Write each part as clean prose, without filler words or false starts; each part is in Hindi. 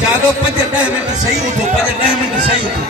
जागो 5-10 मिनट सही उठो 5-10 मिनट सही उठो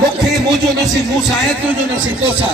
मुखे मुझो नसीब मूसा है तुझो नसीब तो सा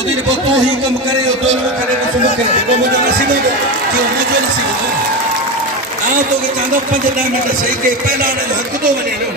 उदी ने तो ही कम करे तो करे तो मुखे तो मुझो नसीब है जो मुझो नसीब है आओ तो के चांदो 5-10 मिनट सही के पहला ने हक तो बने नो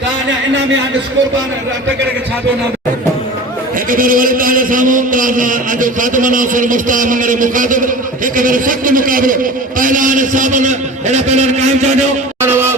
ताने इना में आगे स्कोर बान टकर के छादो ना एक बार वाले ताले सामो ताजा अजो खातमा नासर मुस्ता मंगरे मुकादब एक बार सख्त मुकाबलो पहला ने सामने एना पहला कायम चाडो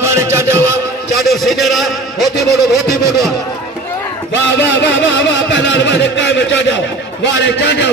वारे चाडो सीधेरा होती बोलो वाह वाह वाह वाह वाह पहला वारे कायम चाडो वारे चाडो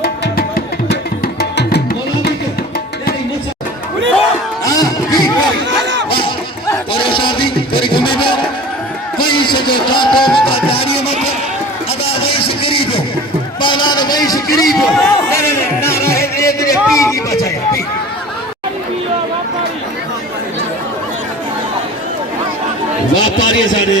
व्यापारी साढ़े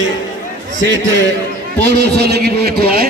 सेठ पौड़ो सौ लगी बैठो है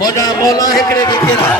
मोड़ा मौला हिकड़े के केरा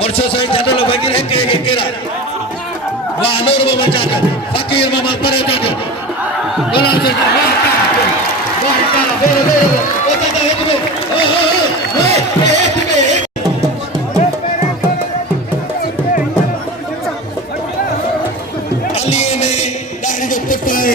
मुर्शो से जदलो बगीर हिकड़े के केरा वाह नूर बाबा चाचा फकीर मामा परे चाचा बोला से वाह का बोलो ओ दादा एक में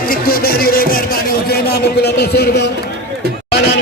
कितो dari regarmani ujena mukula tasurba palan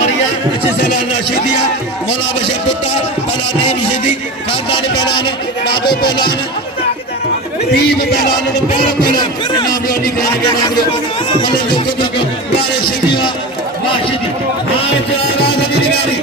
maria अच्छे सलाह नाशिदिया मौला बशर पुत्ता पला नेम शिदी खानदानी पहलाने बाबो पहलाने टीम पहलाने तो पहलाने नाम लोनी करने के नाम लो मले लोगों को बारे शिदिया नाशिदी हाँ चारा नदी निगारी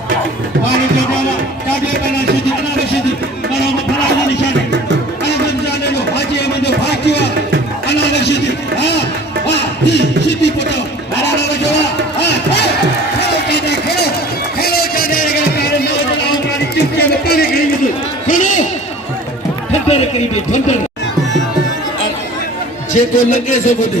जेको लगे सो बुधे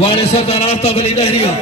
वाले सरदार आफ्ताब अली दहरिया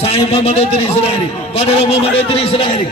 साईं मोहम्मद इदरीस लहरी बड़े मोहम्मद इदरीस लहरी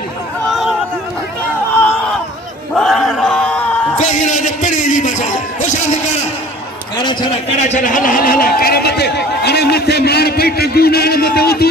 गहिरा ने पड़ी जी बचा खुशाल करा छड़ा हला करे मते अरे मते मार पई टगू ना मते उत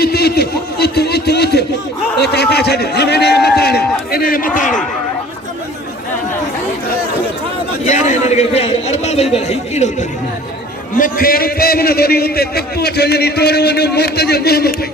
ओ चाचा छड़ हमें ने मताड़े इने मताड़े यार इनके प्यार अरबा भाई भाई कीड़ो तरी मुखे रुपए न तरी उते कप्पू वठो जनी तोड़ो वनो मत जो मुंह पे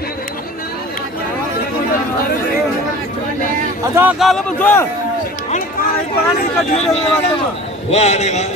अदा गाल बुझो हण पानी कढी रे वाह रे वाह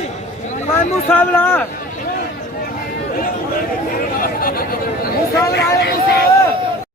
मैं मुसावला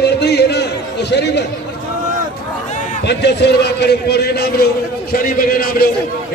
वर्दी है ना और शरीफ 500 रुपया करे कोड़े नाम रो शरीफ के नाम रो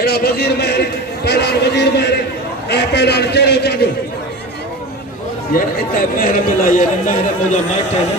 एरा वजीर महर पहला वजीर महर ए पहला चलो चाजो यार इतना महर मिला यार महर मुझे माइट है ना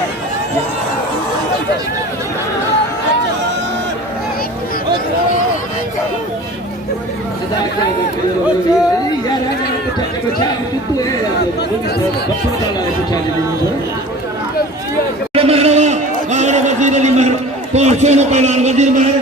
यार बचा तू है बच्चों डाला है बचा दे वजीर अली महर पहुंचो पहला वजीर महर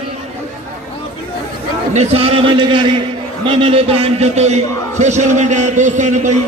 निसारा में लगारी मामल इब्राहिम जतोई सोशल मीडिया दोस्तों ने भाई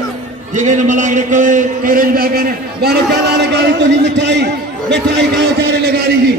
जगह ने मला करे कवरेज बागन वाले चला लगारी तो मिठाई मिठाई का उचारे लगारी जी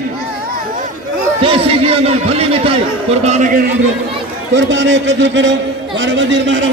देसी घी में भली मिठाई कुर्बान के नाम रो कुर्बान कद्र करो वाले वजीर महर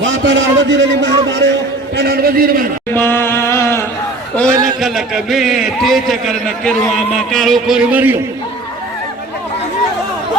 वहां पहला वजीर अली महर मारे पहला वजीर महर ओ लख लख में ते चक्कर न करो मा कारो कोरी मरियो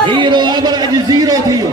हीरो अबर अज जीरो थियो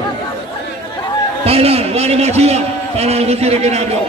पहला वाले माचिया पहला वजीर के नाम रो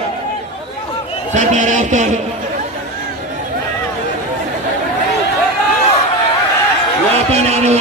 सरदार आफ्ताब वा पहला नो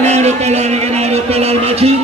इनारो पहला के नाम रो पहला माची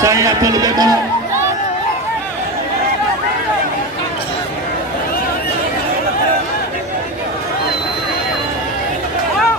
saya akan lebih banyak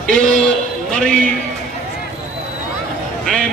ये मरी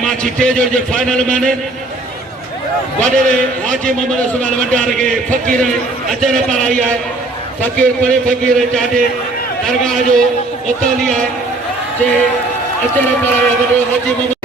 माची तेज और जो फाइनल मैंने बड़े हाजी मोहम्मद सुबह वंडार के फकीर अजर पर आई है फकीर परे फकीर चाटे दरगाह जो उताली है जे अजर पर आया बड़े हाजी मोहम्मद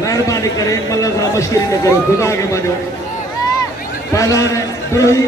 मेहरबानी करे मल्ला साहब मश्किल न करो खुदा के मानो पहला ने द्रोही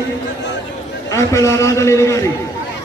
पहला राजली लगारी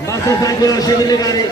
मास्टर साहब शिव लगारी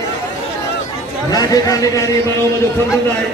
राजे का लगारी बनो जो फंदा है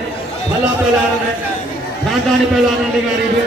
भला पहला ने खानदानी पहला ने लगारी भी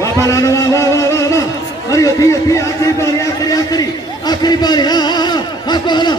वाह पहला ने वाह वाह वाह वाह वाह अरे थी आखिरी बारी हां कोहना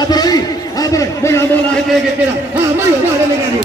आप रोई आप बोला बोला है के केरा हां मयो वाले लगारी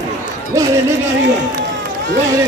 वाले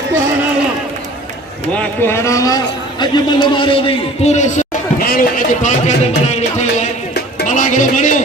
कोहरावा अजमल मारो दी पूरे मारो अज पाका दे मलागड़ो थयो है मलागड़ो मरियो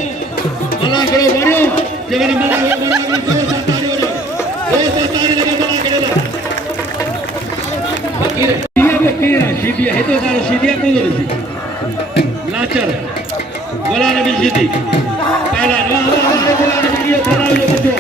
जेने मलागड़ो तो सतारी हो दो सतारी लगे मलागड़ो ला फकीर फकीर सीधी है तो सारा सीधी को दो लाचर गोला नबी सीधी पहला गोला नबी ये फला जो बच्चो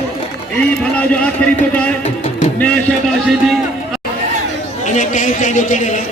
ई फला जो आखिरी पता है मैं शाबाश दी अने काहे चांदो चढ़ेला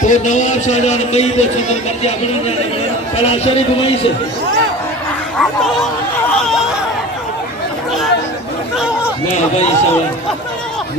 तो नवाब शाहजहां कई दो चंद्र मर्जा बन जाने पहला शरीफ भाई से वाह भाई सवा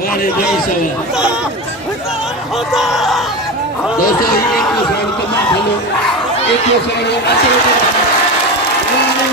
वाले भाई सवा दोस्तों एक को साल तमाम भलो एक को साल अच्छे वाले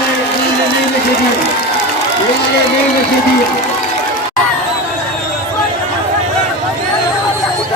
नहीं लिखे दिया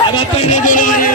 अब पहले जो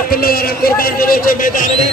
पिल्लवारा कुर्बान जो छे मैदान में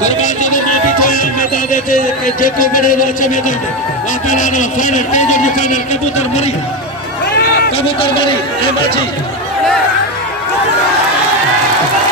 कुर्बान जो माफी थोड़ा मैदान देते कि जेको बड़े वो छे मैदान में वहां पहला नो फाइनल तेजर जो फाइनल कबूतर मरी ए माची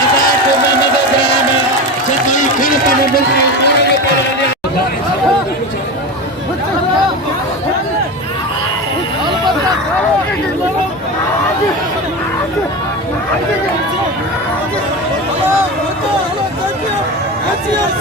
अदा को मोहम्मद इब्राहिम सताई खड़े पर बोल रहे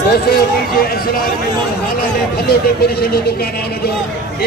दोस्तों डीजे असरार में हाला ने भलो डेकोरेशन जो दुकान आने जो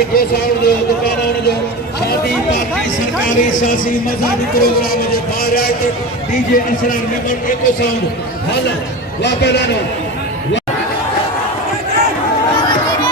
एक साउंड जो दुकान आने जो शादी पार्टी सरकारी सियासी मजहबी प्रोग्राम जो बारात डीजे असरार में एक साउंड हाला वापरानो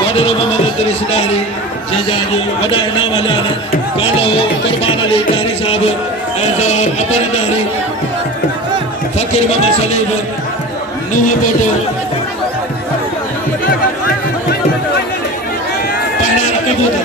वादरो मोहम्मद रिश्तेदारी जेजा जो वडा इनाम वाला ने कालो कुर्बान अली दारी साहब एजाब अपर दारी फकीर मोहम्मद सलीम नूह बोटो पहरा कबूतर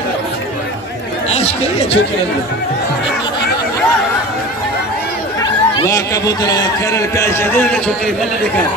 आश करिए छोकरनि जो वाह कबूतर खेरल पिया छॾे छोकिरी भले ॾेखार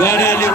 वाड़े हलियो